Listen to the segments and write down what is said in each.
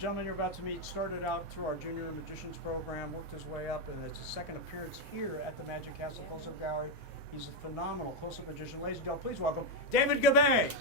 gentleman you're about to meet started out through our Junior Magicians program, worked his way up, and it's his second appearance here at the Magic Castle Close-Up Gallery. He's a phenomenal close-up magician. Ladies and gentlemen, please welcome David Gabbay.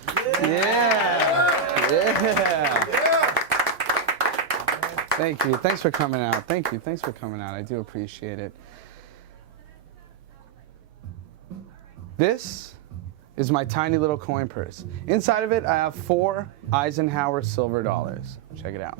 Yeah. Thank you. Thanks for coming out. Thank you. Thanks for coming out. I do appreciate it. This is my tiny little coin purse. Inside of it, I have 4 Eisenhower silver dollars. Check it out.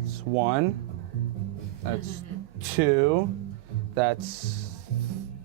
That's 1. That's 2. That's...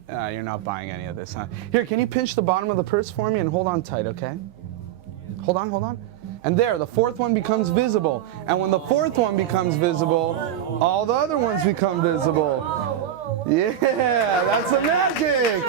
you're not buying any of this, huh? Here, can you pinch the bottom of the purse for me and hold on tight, okay? Hold on, hold on. And there, the 4th one becomes visible. And when the 4th one becomes visible, all the other ones become visible. Yeah, that's the magic.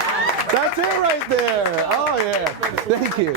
That's it right there. Oh, yeah. Thank you.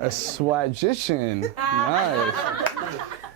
A swagician. Nice.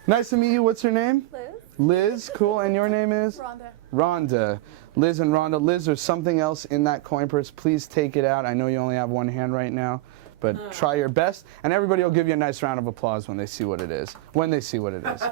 Nice to meet you. What's your name? Liz. Liz, cool. And your name is? Rhonda. Rhonda. Liz and Rhonda. Liz, there's something else in that coin purse. Please take it out. I know you only have one hand right now, but try your best. And everybody will give you a nice round of applause when they see what it is. When they see what it is.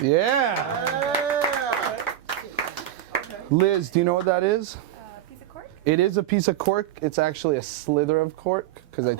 Yeah. Liz, do you know what that is? Piece of cork? It is a piece of cork. It's actually a slither of cork because I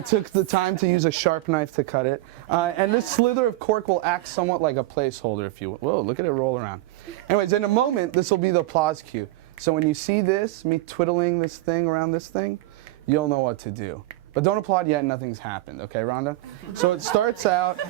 took the time to use a sharp knife to cut it. And this slither of cork will act somewhat like a placeholder, if you will. Whoa, look at it roll around. Anyways, in a moment, this will be the applause cue. So when you see this, me twiddling this thing around this thing, you'll know what to do. But don't applaud yet, nothing's happened, okay, Rhonda? So it starts out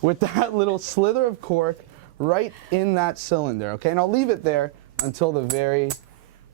with that little slither of cork right in that cylinder, okay? And I'll leave it there until the very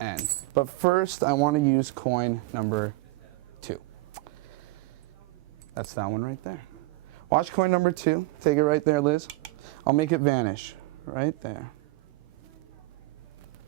end. But first, I want to use coin number 2. That's that one right there. Watch coin number 2. Take it right there, Liz. I'll make it vanish right there.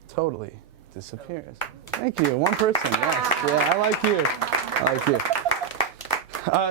Totally disappears. Thank you. One person, yes. Yeah, I like you. I like you.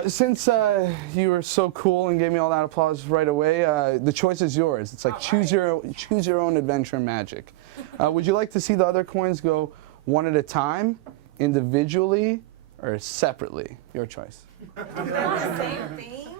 Since you were so cool and gave me all that applause right away, the choice is yours. It's like choose your own adventure magic. Would you like to see the other coins go one at a time, individually, or separately? Your choice. The same thing?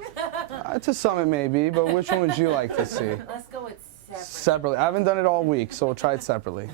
To some it may be, but which one would you like to see? Let's go with separate. Separately. I haven't done it all week, so we'll try it separately.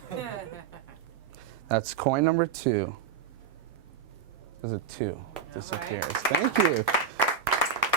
That's coin number 2. There's a 2. Disappears. Thank you.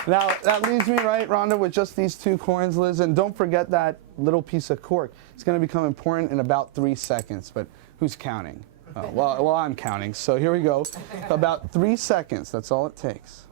Now, that leaves me, right, Rhonda, with just these 2 coins, Liz. And don't forget that little piece of cork. It's going to become important in about 3 seconds. But who's counting? Oh, well, I'm counting. So here we go. About 3 seconds. That's all it takes.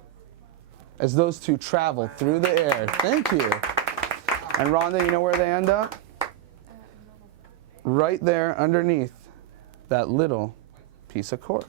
As those 2 travel through the air. Thank you. And Rhonda, you know where they end up? Right there underneath that little piece of cork.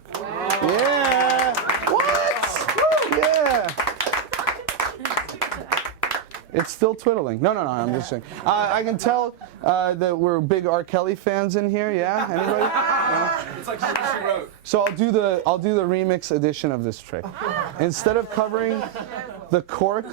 Yeah. What? Woo, yeah. It's still twiddling. No, I'm just saying. I can tell that we're big R. Kelly fans in here. Yeah, anybody? Yeah? It's like something she wrote. So I'll do the remix edition of this trick. Instead of covering the cork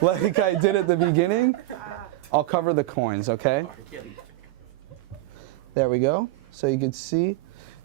like I did at the beginning, I'll cover the coins. Okay? There we go. So you can see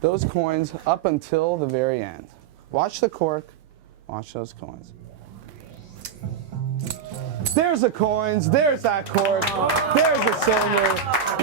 those coins up until the very end. Watch the cork. Watch those coins. There's the coins. There's that cork. There's the cylinder.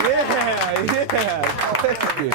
Yeah. Thank you.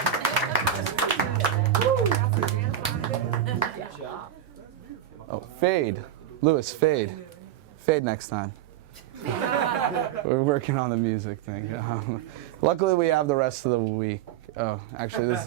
Oh, fade. Lewis, fade. Fade next time. We're working on the music thing. Luckily, we have the rest of the week. Oh, actually, this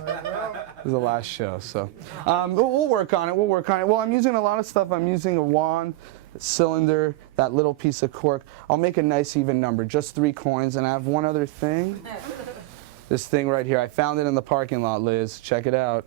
is the last show, so we'll work on it. We'll work on it. Well, I'm using a lot of stuff. I'm using a wand, a cylinder, that little piece of cork. I'll make a nice even number, just 3 coins, and I have one other thing. This thing right here. I found it in the parking lot, Liz. Check it out.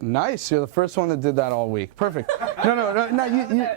Nice. You're the first one that did that all week. Perfect. No.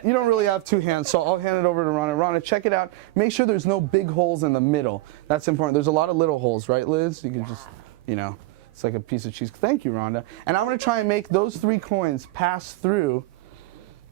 You don't really have 2 hands, so I'll hand it over to Rhonda. Rhonda, check it out. Make sure there's no big holes in the middle. That's important. There's a lot of little holes, right, Liz? You can just, it's like a piece of cheese. Thank you, Rhonda. And I'm going to try and make those 3 coins pass through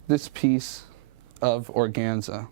this piece of organza.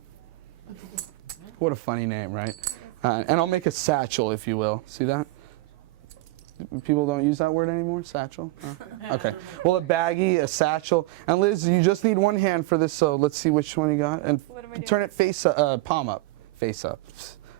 What a funny name, right? And I'll make a satchel, if you will. See that? People don't use that word anymore? Satchel? No? Okay. Well, a baggie, a satchel. And Liz, you just need one hand for this, so let's see which one you got. And turn it face up, palm up. Face up.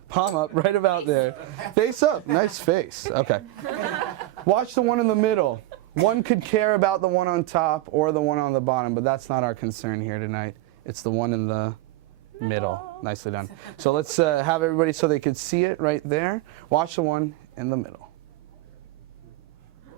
Palm up, right about there. Face up. Nice face. Okay. Watch the one in the middle. One could care about the one on top or the one on the bottom, but that's not our concern here tonight. It's the one in the middle. Nicely done. So let's have everybody so they could see it right there. Watch the one in the middle.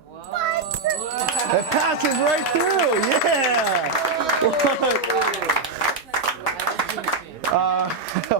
It passes right through. Yeah.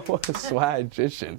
What a swagician.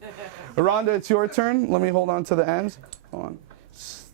Rhonda, it's your turn. Let me hold on to the ends. Hold on.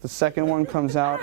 The second one comes out.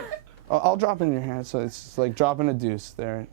I'll drop it in your hand, so it's like dropping a deuce there.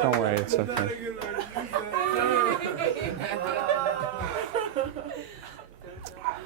Don't worry, it's okay.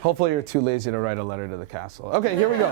Hopefully you're too lazy to write a letter to the castle. Okay, here we go.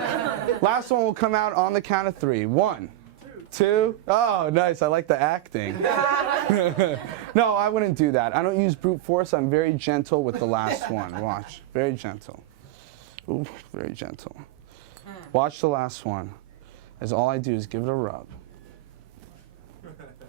Last one will come out on the count of 3. 1, 2. Oh, nice. I like the acting. No, I wouldn't do that. I don't use brute force. I'm very gentle with the last one. Watch. Very gentle. Ooh, very gentle. Watch the last one. As all I do is give it a rub.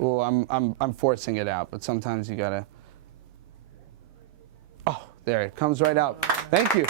Ooh, I'm forcing it out, but sometimes you gotta. Oh, there it comes right out. Thank you.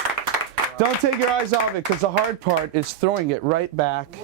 Don't take your eyes off it, because the hard part is throwing it right back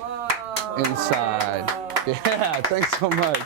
inside. Yeah, thanks so much.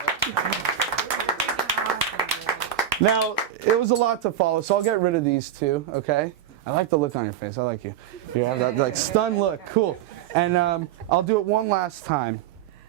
Now, it was a lot to follow, so I'll get rid of these two, okay? I like the look on your face. I like you. You have that like stunned look. Cool. And I'll do it one last time.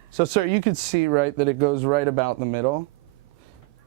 So, sir, you could see, right, that it goes right about the middle.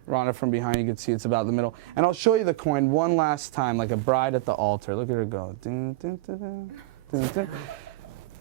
Rhonda, from behind, you can see it's about the middle. And I'll show you the coin one last time, like a bride at the altar. Look at her go. Dun, dun, dun, dun, dun, dun.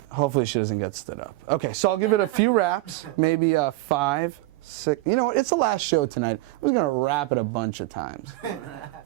Hopefully she doesn't get stood up. Okay, so I'll give it a few wraps, maybe 5, 6. You know what? It's the last show tonight. I was going to wrap it a bunch of times.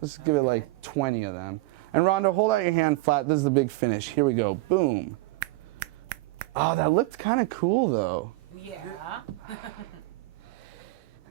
Let's give it like 20 of them. And Rhonda, hold out your hand flat. This is the big finish. Here we go. Boom. Oh, that looked kind of cool, though. Yeah.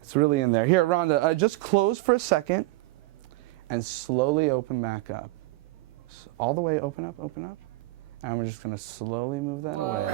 It's really in there. Here, Rhonda, just close for a second and slowly open back up. So all the way open up, open up. And we're just going to slowly move that away.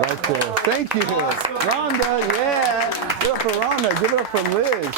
Right there. Thank you. Rhonda, yeah. Give it up for Rhonda. Give it up for Liz.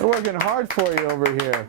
We're working hard for you over here.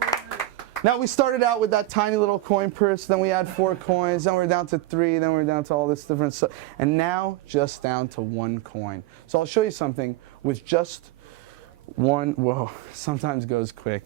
Now, we started out with that tiny little coin purse, then we had 4 coins, then we're down to 3, then we're down to all this different stuff, and now just down to 1 coin. So I'll show you something with just one. Whoa, sometimes goes quick,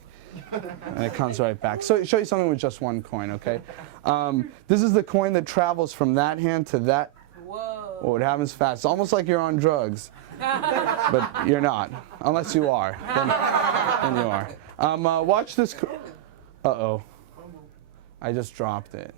and it comes right back. So I'll show you something with just 1 coin, okay? This is the coin that travels from that hand to that. Whoa. Oh, it happens fast. It's almost like you're on drugs, but you're not, unless you are. Then you are. Watch this. Uh-oh. I just dropped it.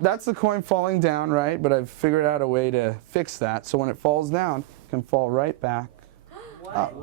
That's the coin falling down, right? But I've figured out a way to fix that. So when it falls down, it can fall right back up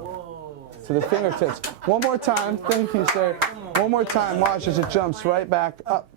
to the fingertips. One more time. Thank you, sir. One more time. Watch as it jumps right back up.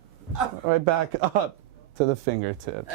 Right back up to the fingertips.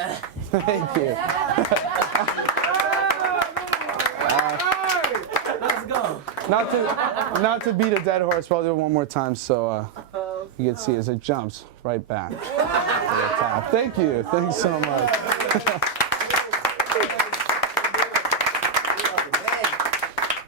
Thank you. Not to beat a dead horse, but I'll do it one more time so you can see as it jumps right back to the top. Thank you. Thanks so much.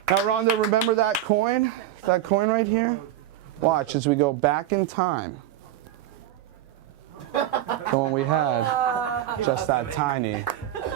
Now, Rhonda, remember that coin? That coin right here? Watch as we go back in time. The one we had, just that tiny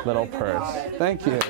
little purse. Thank you.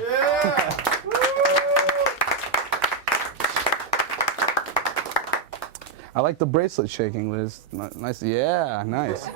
I like the bracelet shaking, Liz. Nice. Yeah, nice.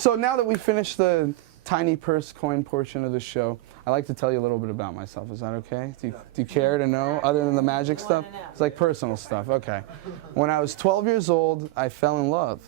So now that we finished the tiny purse coin portion of the show, I'd like to tell you a little bit about myself. Is that okay? Do you care to know, other than the magic stuff? It's like personal stuff. Okay. When I was 12 years old, I fell in love.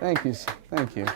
Thank you. Thank you.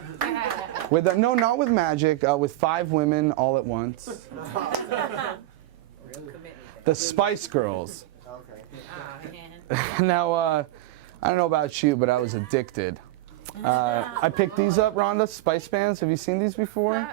No, not with magic. With 5 women all at once. The Spice Girls. Now, I don't know about you, but I was addicted. I picked these up, Rhonda, Spice Bands. Have you seen these before? No.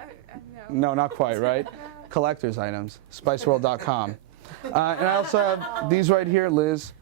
No, not quite, right? Collector's items, spiceworld.com. And I also have these right here, Liz.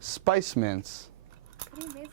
Spice mints. Pretty amazing.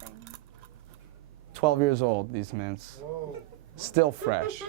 12 years old, these mints. Whoa. Still fresh.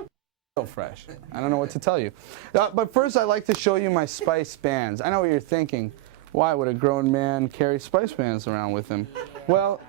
Still fresh. I don't know what to tell you. But first, I'd like to show you my spice bands. I know what you're thinking. Why would a grown man carry spice bands around with him? Well,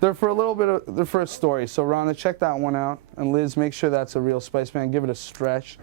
they're for a little bit of, they're for a story. So Rhonda, check that one out. And Liz, make sure that's a real spice band. Give it a stretch.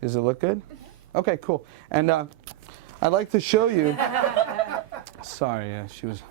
Does it look good? Okay, cool. And I'd like to show you. Sorry, she was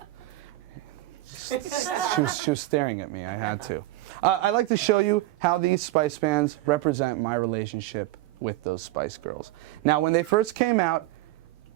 staring at me. I had to. I'd like to show you how these spice bands represent my relationship with those Spice Girls. Now, when they first came out,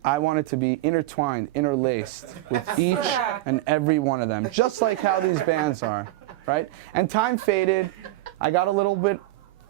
I wanted to be intertwined, interlaced with each and every one of them, just like how these bands are, right? And time faded. I got a little bit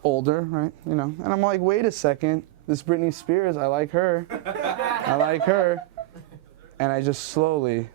older, right? You know, and I'm like, wait a second, this Britney Spears, I like her. I like her. And I just slowly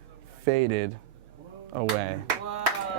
faded away.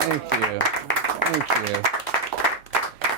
Thank you. Thank you.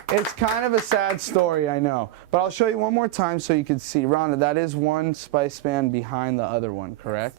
It's kind of a sad story, I know. But I'll show you one more time so you can see. Rhonda, that is one spice band behind the other one, correct?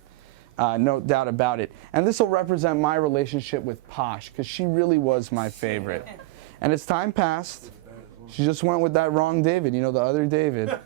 No doubt about it. And this will represent my relationship with Posh, because she really was my favorite. And as time passed, she just went with that wrong David, you know, the other David.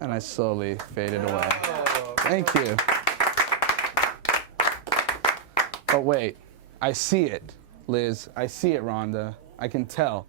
And I slowly faded away. Thank you. But wait, I see it, Liz. I see it, Rhonda. I can tell.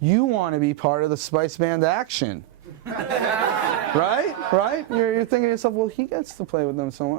You want to be part of the Spice Band action. Right? Right? You're thinking to yourself, well, he gets to play with them. So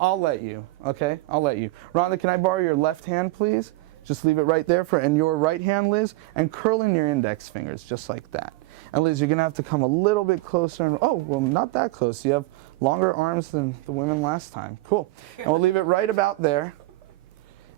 I'll let you, okay? I'll let you. Rhonda, can I borrow your left hand, please? Just leave it right there and your right hand, Liz, and curl in your index fingers, just like that. And Liz, you're going to have to come a little bit closer. And, oh, well, not that close. You have longer arms than the women last time. Cool. And we'll leave it right about there.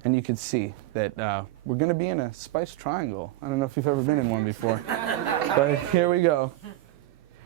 And you can see that we're going to be in a spice triangle. I don't know if you've ever been in one before. But here we go.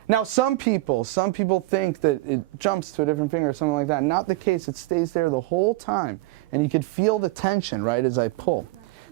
Now, some people think that it jumps to a different finger or something like that. Not the case. It stays there the whole time. And you could feel the tension, right, as I pull.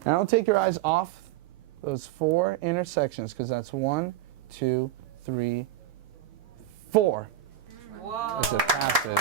Now, don't take your eyes off those 4 intersections, because that's 1, 2, 3, 4. Whoa. It's a passage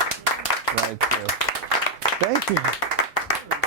right through. Thank you.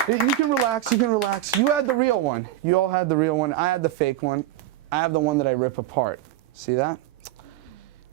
You can relax, you can relax. You had the real one. You all had the real one. I had the fake one. I have the one that I rip apart. See that?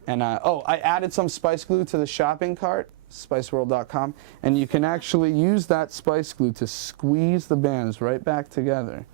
And oh, I added some spice glue to the shopping cart, spiceworld.com, and you can actually use that spice glue to squeeze the bands right back together,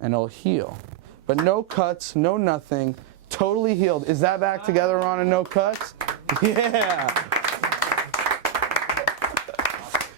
and it'll heal. But no cuts, no nothing, totally healed. Is that back together, Ron, and no cuts? Yeah.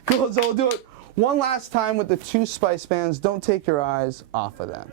Cool, so we'll do it one last time with the 2 spice bands. Don't take your eyes off of them.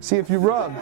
See, if you rub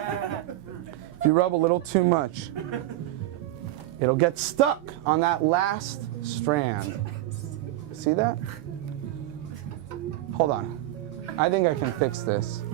a little too much, it'll get stuck on that last strand. See that? Hold on. I think I can fix this.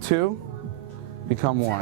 2 become 1.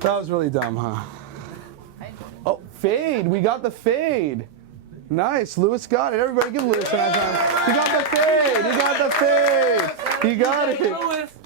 That was really dumb, huh? Oh, fade. We got the fade. Nice. Lewis got it. Everybody give Lewis a nice round. He got the fade. He got the fade. He got it.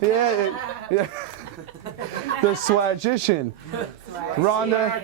Yeah. Yeah. The swagician. Rhonda,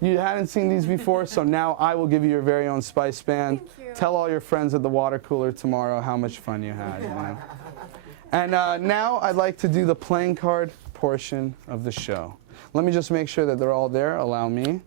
you hadn't seen these before, so now I will give you your very own spice band. Thank you. Tell all your friends at the water cooler tomorrow how much fun you had. You know? And now I'd like to do the playing card portion of the show. Let me just make sure that they're all there. Allow me.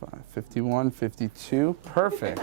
4, 5, 51, 52. Perfect.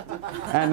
And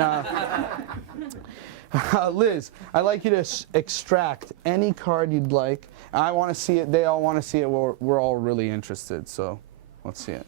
Liz, I'd like you to extract any card you'd like. I want to see it. They all want to see it. We're all really interested. So let's see it.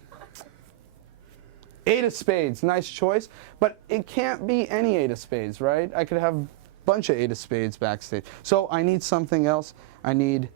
8 of spades. Nice choice. But it can't be any 8 of spades, right? I could have a bunch of 8 of spades backstage. So I need something else. I need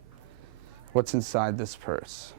what's inside this purse.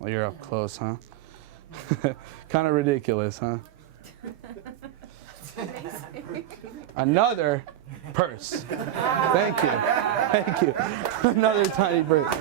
Well, you're up close, huh? Kind of ridiculous, huh? Another purse. Thank you. Thank you. Another tiny purse.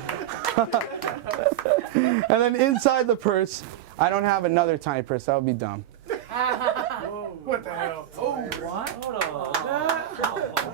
And then inside the purse, I don't have another tiny purse. That would be dumb. What the hell? Oh, what? Hold on.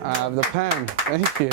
I have the pen. Thank you.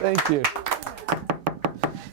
Thank you.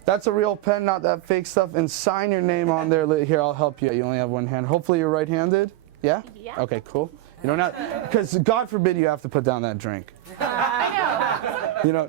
That's a real pen, not that fake stuff. And sign your name on there. Here, I'll help you. You only have one hand. Hopefully you're right-handed. Yeah? Yeah. Okay, cool. You don't have, because God forbid you have to put down that drink. I You know,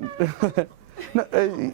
no, know.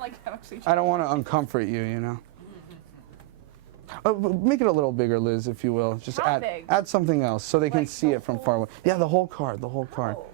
Like, actually, I don't want to uncomfort you, you know. Make it a little bigger, Liz, if you will. Just How big? add something else so they can Like see the it from far away. Yeah, the whole card, the whole card. Oh.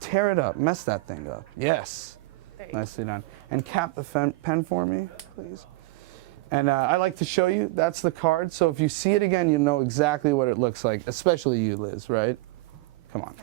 Tear it up, mess that thing up. Yes. There you go. Nicely done. And cap the pen for me, please. And I like to show you, that's the card. So if you see it again, you know exactly what it looks like, especially you, Liz, right? Come on.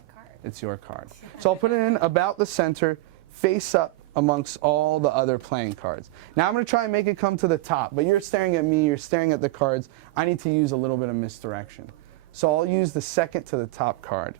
It's your card. So I'll put it in about the center, face up amongst all the other playing cards. Now I'm going to try and make it come to the top, but you're staring at me, you're staring at the cards. I need to use a little bit of misdirection. So I'll use the second to the top card.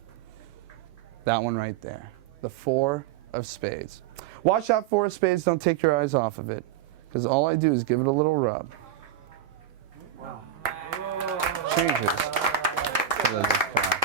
That one right there. The 4 of spades. Watch that 4 of spades, don't take your eyes off of it, because all I do is give it a little rub. Wow. Changes. to Liz's card.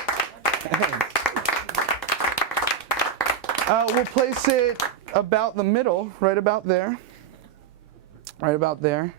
We'll place it about the middle, right about there. Right about there.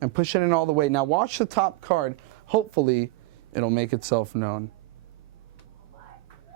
And push it in all the way. Now watch the top card. Hopefully, it'll make itself known.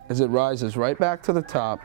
As it rises right back to the top.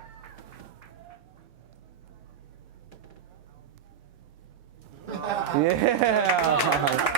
Yeah.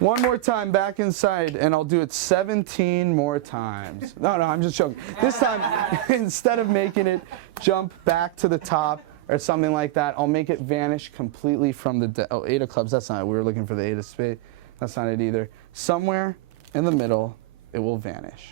One more time back inside, and I'll do it 17 more times. No, I'm just joking. This time, instead of making it jump back to the top or something like that, I'll make it vanish completely from the oh, 8 of clubs. That's not it. We were looking for the 8 of spades. That's not it either. Somewhere in the middle, it will vanish.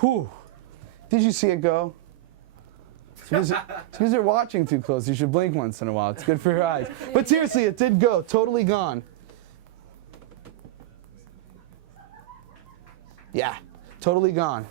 Whew. Did you see it go? It's because you're watching too close. You should blink once in a while. It's good for your eyes. But seriously, it did go. Totally gone. Yeah, totally gone.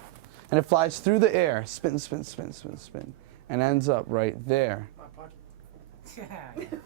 And it flies through the air. Spin, spin, spin, spin, spin. And ends up right there.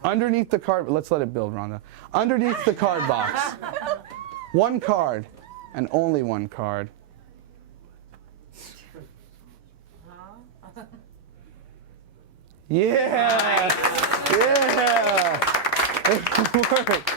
Underneath the card, let's let it build, Rhonda. Underneath the card box. One card, and only one card. Yeah! Yeah! It worked.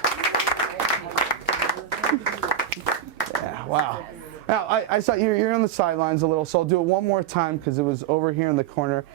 Yeah, wow. Now, I saw you're on the sidelines a little, so I'll do it one more time because it was over here in the corner.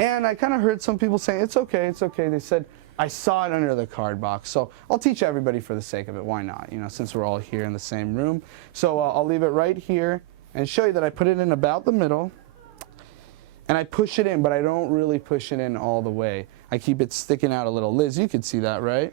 And I kind of heard some people saying, it's okay, it's okay. They said, I saw it under the card box. So I'll teach everybody for the sake of it. Why not? You know, since we're all here in the same room. So I'll leave it right here and show you that I put it in about the middle. And I push it in, but I don't really push it in all the way. I keep it sticking out a little. Liz, you could see that, right?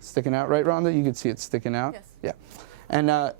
Sticking out, right, Rhonda? You could see it sticking out? Yes. Yeah. And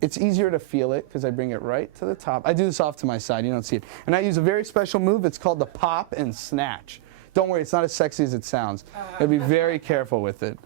it's easier to feel it because I bring it right to the top. I do this off to my side. You don't see it. And I use a very special move. It's called the pop and snatch. Don't worry, it's not as sexy as it sounds. You'll be very careful with it.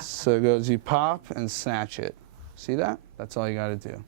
So it goes, you pop and snatch it. See that? That's all you got to do.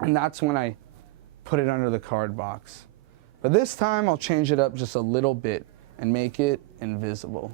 And that's when I put it under the card box. But this time I'll change it up just a little bit and make it invisible.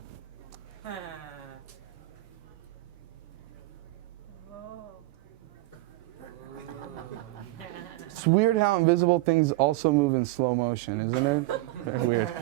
It's weird how invisible things also move in slow motion, isn't it? Very weird.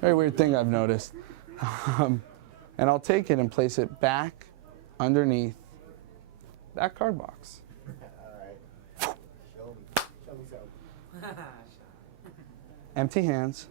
Very weird thing I've noticed. And I'll take it and place it back underneath that card box. Empty hands.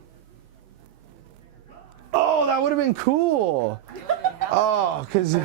Oh, that would have been cool. Oh, because...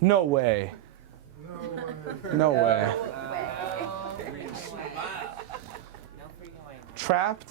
No way. No way. Trapped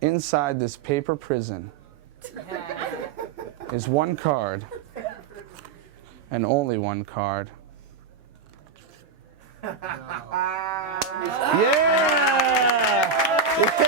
inside this paper prison is one card, and only one card. Yeah!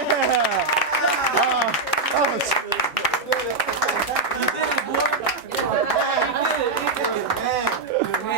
Yeah! Oh, it's-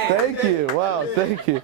Thank you. Wow, thank you.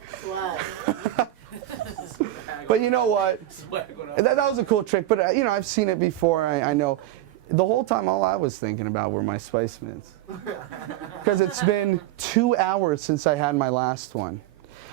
But you know what? That was a cool trick. But you know, I've seen it before. I know. The whole time, all I was thinking about were my Spice Mints. Because it's been 2 hours since I had my last one.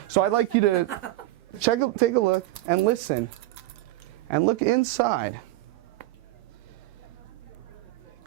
So I'd like you to take a look and listen, and look inside.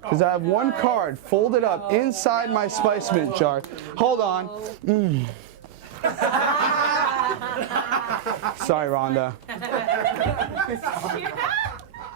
Because I have one card folded up inside my Spice Mint jar. Hold on. Sorry, Rhonda.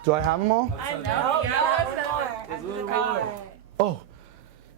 Do I have them all? I know. Oh,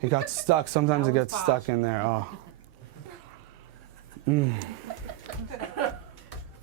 it got stuck. Sometimes it gets stuck in there. Oh.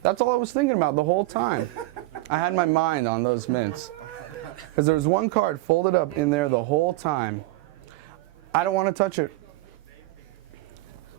That's all I was thinking about the whole time. I had my mind on those mints. Because there was one card folded up in there the whole time. I don't want to touch it.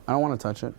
I don't want to touch it.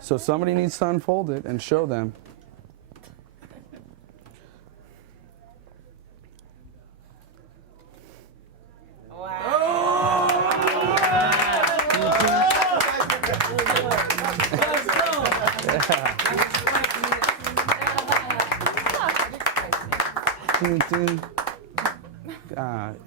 So somebody needs to unfold it and show them.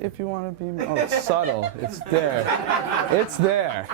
If you want to be, oh, it's subtle. It's there. It's there.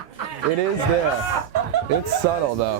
It is there. It's subtle though.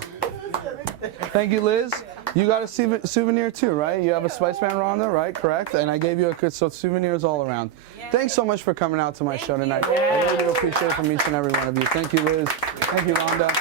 Thank you, Liz. You got a souvenir too, right? You have a Spice Band, Rhonda, right? Correct. And I gave you a good, so souvenirs all around. Thanks so much for coming out to my show tonight. I really do appreciate it from each and every one of you. Thank you, Liz. Thank you, Rhonda.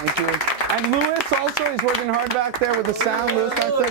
Thank you. And Louis also, he's working hard back there with the sound. Louis back there.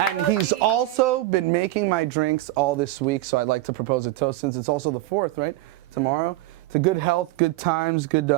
And he's also been making my drinks all this week, so I'd like to propose a toast since it's also the 4th, right? Tomorrow. To good health, good times, good...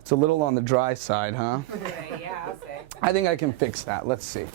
It's a little on the dry side, huh? Yeah, I'll say. I think I can fix that. Let's see.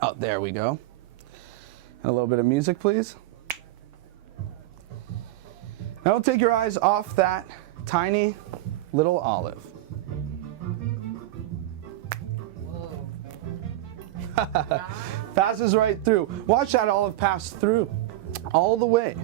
Oh, there we go. And a little bit of music, please. Now don't take your eyes off that tiny little olive. Passes right through. Watch that olive pass through all the way.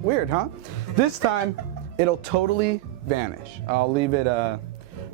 Weird, huh? This time, it'll totally vanish. I'll leave it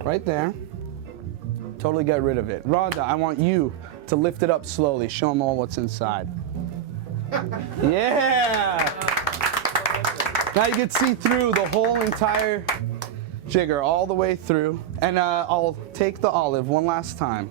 right there. Totally get rid of it. Rhonda, I want you to lift it up slowly. Show them all what's inside. Yeah! Now you can see through the whole entire jigger, all the way through. And I'll take the olive one last time.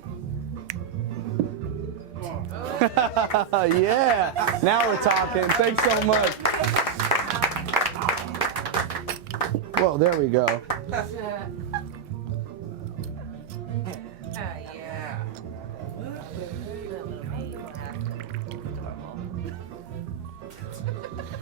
Yeah, now we're talking. Thanks so much. Well, there we go.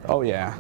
Oh, yeah.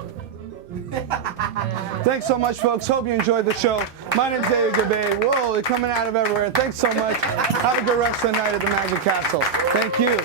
Thanks so much, folks. Hope you enjoyed the show. My name's David Gabbay. Whoa, they're coming out of everywhere. Thanks so much. Have a good rest of the night at the Magic Castle. Thank you.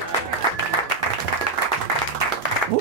Woo.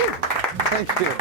Thank you.